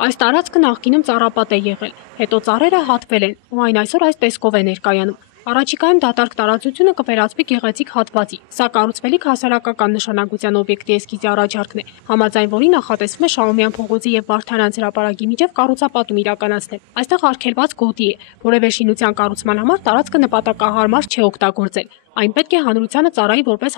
Այս տարածքը նախկինում ծառապատ է եղել, հետո ծառերը հատվել են, ու այն այսօր այս տեսքով է ներկայանում։ Առաջիկայում դատարկ տարածությունը կվերածվի գեղեցիկ հատվածի, սա կառուցվելիք հասարակական նշանակության օբյեկտի էսքիզի առաջարկն է, համաձայն որի նախատեսվում է Շահումյան փողոցի եւ Վարդանանց հրապարակի միջև կառուցապատում իրականացնել։ Այստեղ արգելված գոտի է, որևէ շինության կառուցման համար տարածքը նպատակահարմար չէ օգտագործել։ Այն պետք է հանրությանը ծառայի որպես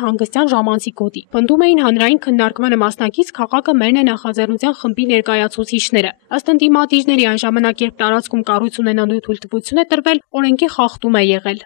հանգստյան ժամանցի գոտի։ Պնդում էին հանրային քննարկմանը մասնակից քաղաքը մերն է նախաձեռնության խմբի ներկայացուցիչները։ Ըստ ընդդիմադիրների այն ժամանակ, երբ տարածքում կառույց ունենալու թույլտվություն է տրվել, օրենքի խախտում է եղել։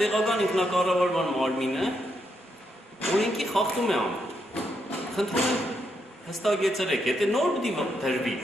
Տեղական ինքնակառավարման մարմինը օրենքի խախտում է անում։ Խնդրում եմ հստակեցրեք, եթե նոր պիտի դրվի,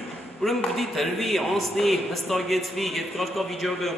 ուրեմն պիտի դրվի, անցնի, հստակեցվի, երկրաշարժվիճակը,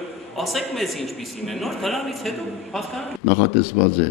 ասեք մեզ ինչպիսին է, նոր դրանից հետո հասկանանք։ Նախատեսված է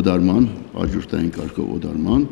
օդարման, արժութային կարգով օդարման,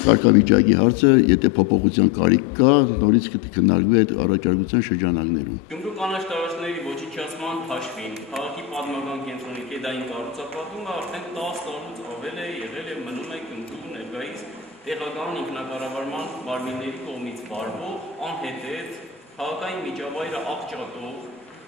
կարգավիճակի հարցը, եթե փոփոխության կարիք կա, նորից քննարկվի այդ առաջարկության շրջանակներում։ Գյումրու կանաչ տարածքների ոչնչացման հաշվին, քաղաքի պատմական կենտրոնի կեդային կառուցապատումը արդեն 10 տարուց ավել է եղել եւ մնում է Գյումրու ներկայիս տեղական ինքնակառավարման մարմինների կողմից վարվող, անհետեթ, քաղաքային միջավայրը աղճատող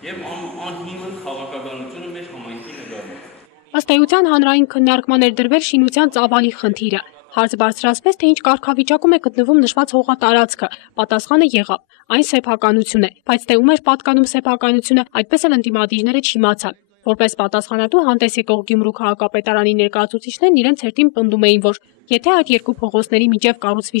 եւ անհիմն քաղաքականությունը մեր համայնքի նկատմամբ։ Ըստ էության հանրային քննարկման էր դրվել շինության ծավալի խնդիրը։ Հարց բարձրացվեց, թե ինչ կարգավիճակում է գտնվում նշված հողատարածքը։ Պատասխանը եղավ՝ այն սեփականություն է, բայց թե ում էր պատկանում սեփականությունը, այդպես էլ ընդդիմադիրները չիմացան։ Որպես պատասխանատու հանդես եկող Գյումրու քաղաքապետարանի ներկայացուցիչներն իրենց հերթին պնդում էին, որ եթե այդ երկու փողոցների միջև կառուցվի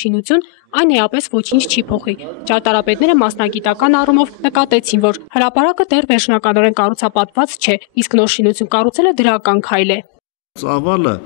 շինություն, այն էապես ոչինչ չի փոխի։ Ճարտարապետները մասնագիտական առումով նկատեցին, որ հրապարակը դեռ վերջնականորեն կառուցապատված չէ, իսկ նոր շինություն կառուցելը դրական քայլ է։ Ծավալը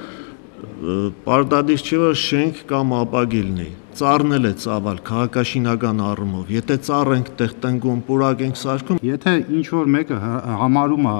պարտադիր չէ, որ շենք կամ ապագի լինի։ Ծառն էլ է ծավալ քաղաքաշինական առումով։ Եթե ծառ ենք տեղ տնկում, պուրակ ենք սարքում, եթե ինչ որ մեկը համարում է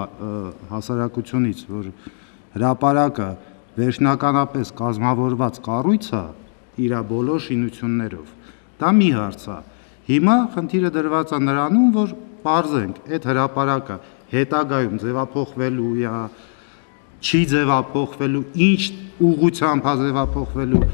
հասարակությունից, որ հրապարակը վերջնականապես կազմավորված կառույց է իր բոլոր շինություններով, դա մի հարց է։ Հիմա խնդիրը դրված է նրանում, որ բարձենք այդ հրապարակը հետագայում ձևափոխվելու է, չի ձևափոխվելու, ինչ ուղղությամբ է ձևափոխվելու։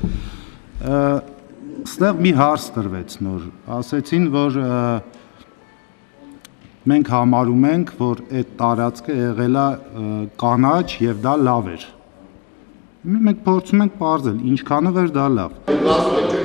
Ստեղ մի հարց տրվեց նոր, ասեցին, որ մենք համարում ենք, որ այդ տարածքը եղել է կանաչ եւ դա լավ էր։ Մենք փորձում ենք պարզել, ինչքանով էր դա լավ։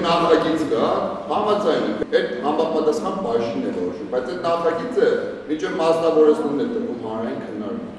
Նախագիծ կա, համաձայն ենք, այդ համապատասխան բաժին է որոշում, բայց այդ նախագիծը միջև մասնավորեցումն է տրվում հանրային քննարկման։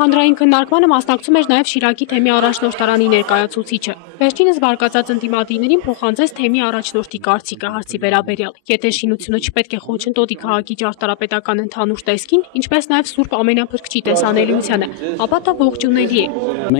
Հանրային քննարկմանը մասնակցում էր նաև Շիրակի թեմի առաջնորդարանի ներկայացուցիչը։ Վերջինս բարկացած ընդդիմադիրներին փոխանցեց թեմի առաջնորդի կարծիքը հարցի վերաբերյալ։ Եթե շինությունը չպետք է խոչընդոտի քաղաքի ճարտարապետական ընդհանուր տեսքին, ինչպես նաև Սուրբ Ամենափրկչի տեսանելիությանը, ապա դա ողջունելի է։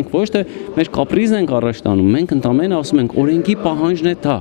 Մենք ոչ թե մեր կապրիզն ենք առաջ տանում, մենք ընդամենը ասում ենք օրենքի պահանջն է դա։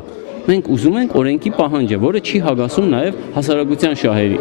Մենք ուզում ենք օրենքի պահանջը, որը չի հագասում նաև հասարակության շահերի։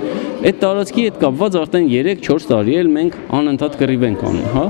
Այդ տարածքի հետ կապված արդեն 3-4 տարի էլ մենք անընդհատ կռիվ ենք անում, հա։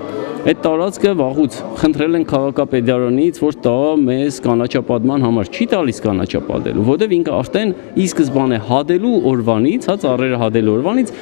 Այդ տարածքը վաղուց խնդրել են քաղաքապետարանից, որ տա մեզ կանաչապատման համար, չի տալիս կանաչապատելու, որովհետև ինքը արդեն ի սկզբանե հադելու օրվանից, հա, ծառերը հադելու օրվանից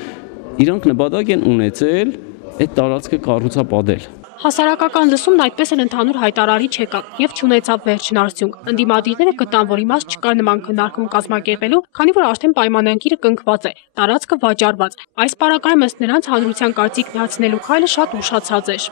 իրանք նպատակ են ունեցել այդ տարածքը կառուցապատել։ Հասարակական լսումն այդպես էլ ընդհանուր հայտարարի չեկավ եւ չունեցավ վերջին արդյունք։ Ընդդիմադիրները գտան, որ իմաստ չկար նման քննարկում կազմակերպելու, քանի որ արդեն պայմանագիրը կնքված է, տարածքը վաճառված։ Այս պարագայում ըստ նրանց հանրության կարծիքն հացնելու քայլը շատ ուշացած էր։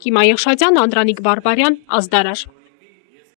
Կիմա Եղշադյան, Անդրանիկ Բարբարյան, Ազդարար։